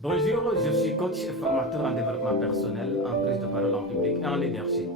Bonjour, je suis coach et formateur en développement personnel, en prise de parole en public et en leadership.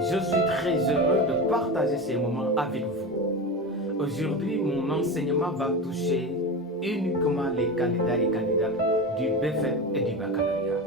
Je suis très heureux de partager ces moments avec vous. Aujourd'hui, mon enseignement va toucher uniquement les candidats et candidates du BFEM et du baccalauréat.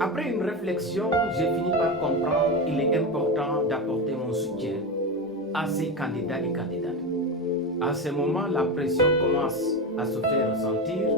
Après une réflexion, j'ai fini par comprendre qu'il est important d'apporter mon soutien à ces candidats et candidates. À ce moment, la pression commence à se faire ressentir,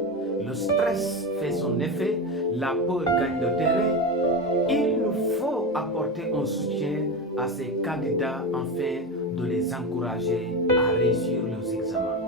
le stress fait son effet, la peur gagne le terrain. Il nous faut apporter un soutien à ces candidats afin de les encourager à réussir leurs examens.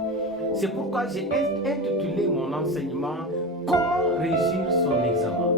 C'est pourquoi j'ai intitulé mon enseignement Comment réussir son examen.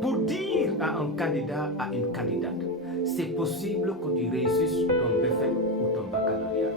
Pour dire à un candidat, à une candidate, c'est possible que tu réussisses ton BFEM ou ton baccalauréat.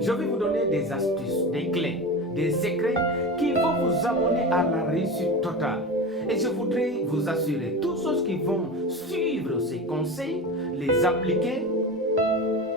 Je vais vous donner des astuces, des clés, des secrets qui vont vous amener à la réussite totale. Et je voudrais vous assurer, tous ceux qui vont suivre ces conseils, les appliquer,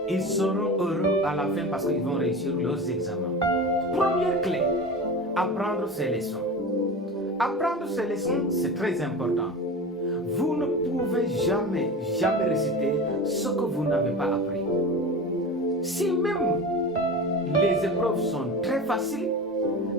ils seront heureux à la fin parce qu'ils vont réussir leurs examens. Première clé, apprendre ses leçons. Apprendre ses leçons, c'est très important. Vous ne pouvez jamais réciter ce que vous n'avez pas appris. Si même les épreuves sont très faciles,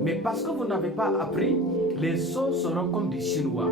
mais parce que vous n'avez pas appris, les choses seront comme des Chinois.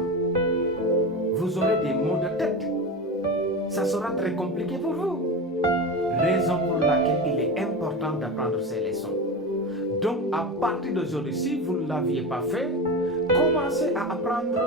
Vous aurez des maux de tête. Ça sera très compliqué pour vous. Raison pour laquelle il est important d'apprendre ces leçons. Donc, à partir d'aujourd'hui, si vous ne l'aviez pas fait, commencez à apprendre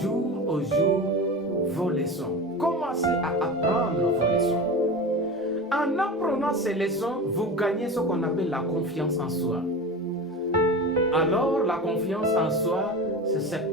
jour au jour vos leçons. Commencez à apprendre vos leçons. En apprenant ces leçons, vous gagnez ce qu'on appelle la confiance en soi. Alors, la confiance en soi, c'est cette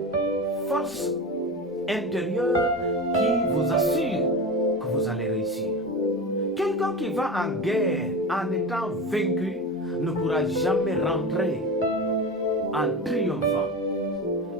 force intérieure qui vous assure que vous allez réussir. Quelqu'un qui va en guerre en étant vaincu ne pourra jamais rentrer en triomphant.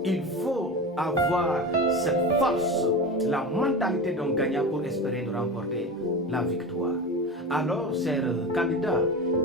Il faut avoir cette force, la mentalité d'un gagnant pour espérer de remporter la victoire. Alors, chers candidats,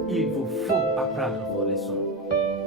il vous faut apprendre vos leçons.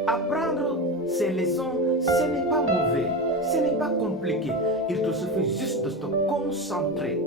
Apprendre ces leçons, ce n'est pas mauvais, ce n'est pas compliqué. Il te suffit juste de te concentrer,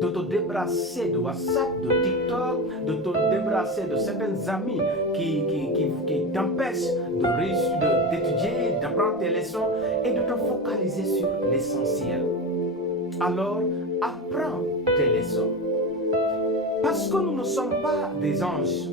de te débarrasser de WhatsApp, de TikTok, de te débarrasser de certains amis qui t'empêchent de réussir, d'étudier, d'apprendre tes leçons et de te focaliser sur l'essentiel. Alors, apprends tes leçons. Parce que nous ne sommes pas des anges.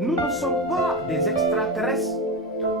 Nous ne sommes pas des extraterrestres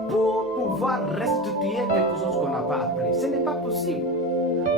pour pouvoir restituer quelque chose qu'on n'a pas appris. Ce n'est pas possible.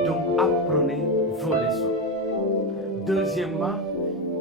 Donc, apprenez vos leçons. Deuxièmement,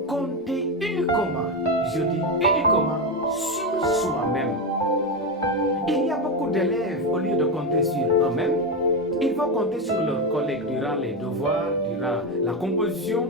comptez uniquement, je dis uniquement, sur soi-même. Il y a beaucoup d'élèves, au lieu de compter sur eux-mêmes, ils vont compter sur leurs collègues durant les devoirs, durant la composition,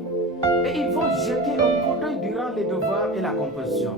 et ils vont jeter un coup d'œil durant les devoirs et la composition.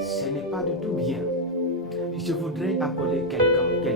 Ce n'est pas du tout bien. Je voudrais appeler quelqu'un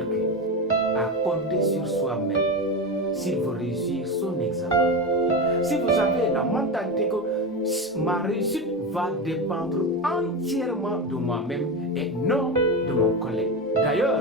à compter sur soi-même s'il veut réussir son examen. Si vous avez la mentalité que ma réussite va dépendre entièrement de moi-même et non de mon collègue. D'ailleurs,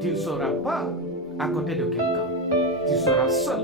tu ne seras pas à côté de quelqu'un. Tu seras seul.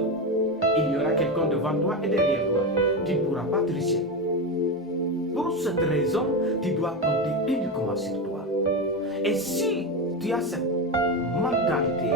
Il y aura quelqu'un devant toi et derrière toi. Tu ne pourras pas tricher. Pour cette raison, tu dois compter uniquement sur toi. Et si tu as cette mentalité,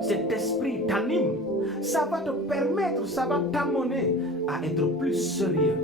cet esprit t'anime, ça va te permettre, ça va t'amener à être plus sérieux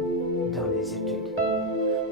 dans les études.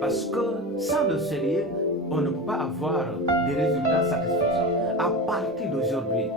Parce que sans le sérieux, on ne peut pas avoir des résultats satisfaisants. À partir d'aujourd'hui,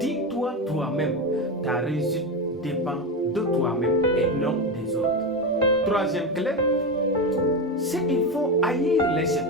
dis-toi toi-même, ta réussite dépend de toi-même et non des autres. Troisième clé, c'est qu'il faut haïr l'échec.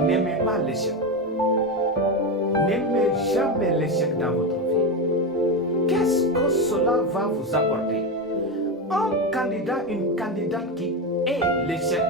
N'aimez pas l'échec. N'aimez jamais l'échec dans votre vie. Qu'est-ce que cela va vous apporter? Un candidat, une candidate qui hait l'échec,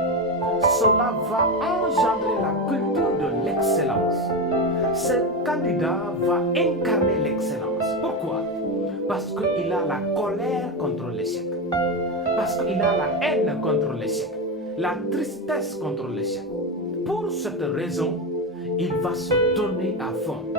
cela va engendrer la culture de l'excellence. Ce candidat va incarner l'excellence. Pourquoi? Parce qu'il a la colère contre l'échec. Parce qu'il a la haine contre l'échec. La tristesse contre l'échec. Pour cette raison, il va se donner à fond.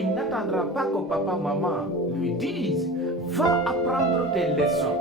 il n'attendra pas que papa, maman lui disent « Va apprendre tes leçons ».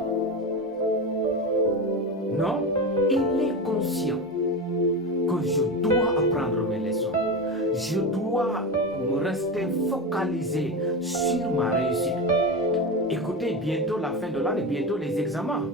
Non, il est conscient que je dois apprendre mes leçons. Je dois me rester focalisé sur ma réussite. Écoutez, bientôt la fin de l'année, bientôt les examens.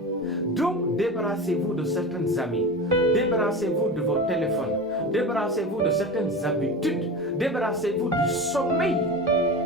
Donc, débarrassez-vous de certains amis, débarrassez-vous de vos téléphones, débarrassez-vous de certaines habitudes, débarrassez-vous du sommeil.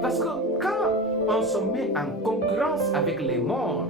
Parce que quand on se met en concurrence avec les morts,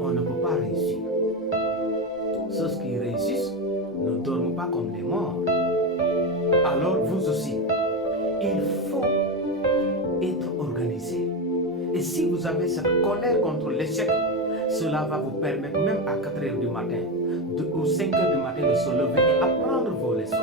on ne peut pas réussir. Ceux qui réussissent ne dorment pas comme des morts. Alors vous aussi, il faut être organisé. Et si vous avez cette colère contre l'échec, cela va vous permettre même à 4 heures du matin ou 5 heures du matin de se lever et apprendre vos leçons.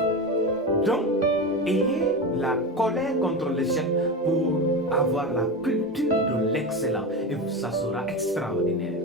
Donc, ayez la colère contre l'échec pour avoir la culture de l'excellent et ça sera extraordinaire.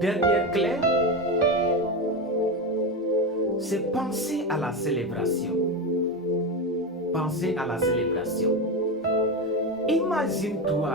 Dernière clé, c'est penser à la célébration. Penser à la célébration. Imagine-toi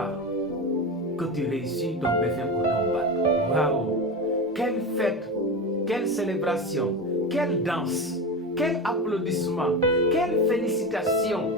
que tu réussis ton BFM ou ton bac. Waouh! Quelle fête, quelle célébration, quelle danse, quel applaudissement, quelle félicitation.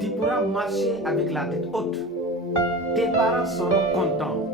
Tu pourras marcher avec la tête haute. Tes parents seront contents.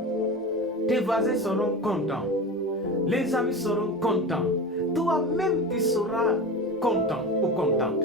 Tes voisins seront contents. Les amis seront contents. Toi-même, tu seras content ou contente.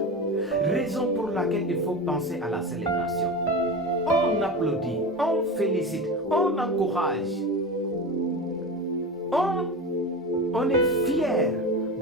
Raison pour laquelle il faut penser à la célébration. On applaudit, on félicite, on encourage. On est fier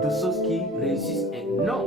de ceux qui réussissent et non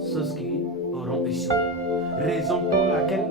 ceux qui auront échoué. Raison pour laquelle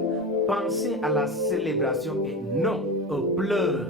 penser à la célébration et non aux pleurs,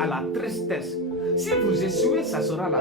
à la tristesse. Si vous échouez, ça sera la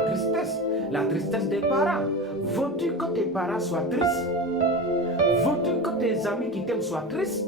tristesse des parents. Veux-tu que tes parents soient tristes? Veux-tu que tes amis qui t'aiment soient tristes?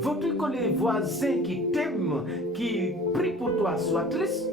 Veux-tu que les voisins qui t'aiment, qui prient pour toi soient tristes?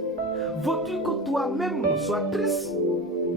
Veux-tu que toi-même sois triste?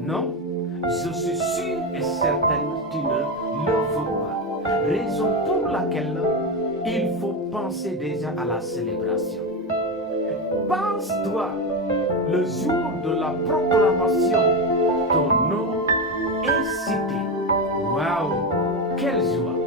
Non, je suis sûr et certain que tu ne le veux pas. Raison pour laquelle il faut penser déjà à la célébration. Pense-toi, le jour de la proclamation, ton nom est cité. Waouh, quelle joie!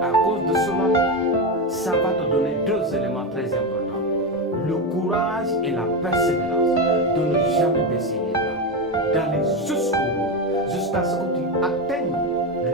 À cause de cela, ça va te donner 2 éléments très importants. Le courage et la persévérance de ne jamais baisser les bras, d'aller jusqu'au bout, jusqu'à ce que tu atteignes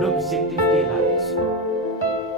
l'objectif qui est la réussite.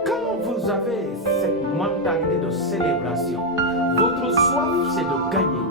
Quand vous avez cette mentalité de célébration, votre soif c'est de gagner,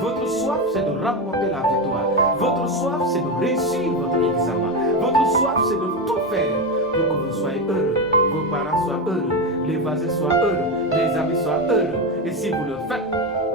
votre soif c'est de remporter la victoire, votre soif c'est de réussir votre examen, votre soif c'est de tout faire pour que vous soyez heureux, vos parents soient heureux, les voisins soient heureux, les amis soient heureux. Et si vous le faites,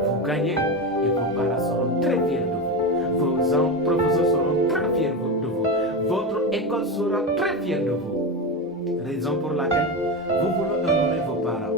vous gagnez et vos parents seront très fiers de vous. Vos professeurs seront très fiers de vous. Votre école sera très fière de vous. Raison pour laquelle vous voulez honorer vos parents.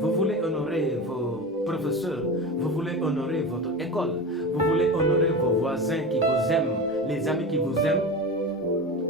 Vous voulez honorer vos professeurs. Vous voulez honorer votre école. Vous voulez honorer vos voisins qui vous aiment, les amis qui vous aiment.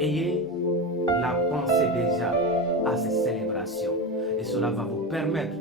Ayez la pensée déjà à ces célébrations. Et cela va vous permettre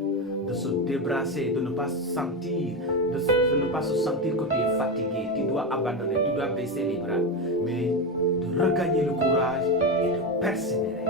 de se débrasser, de ne pas sentir, de ne pas se sentir que tu es fatigué, tu dois abandonner, tu dois baisser les bras, mais de regagner le courage et de persévérer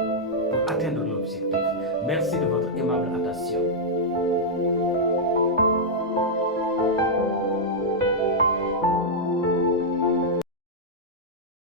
pour atteindre l'objectif. Merci de votre aimable attention.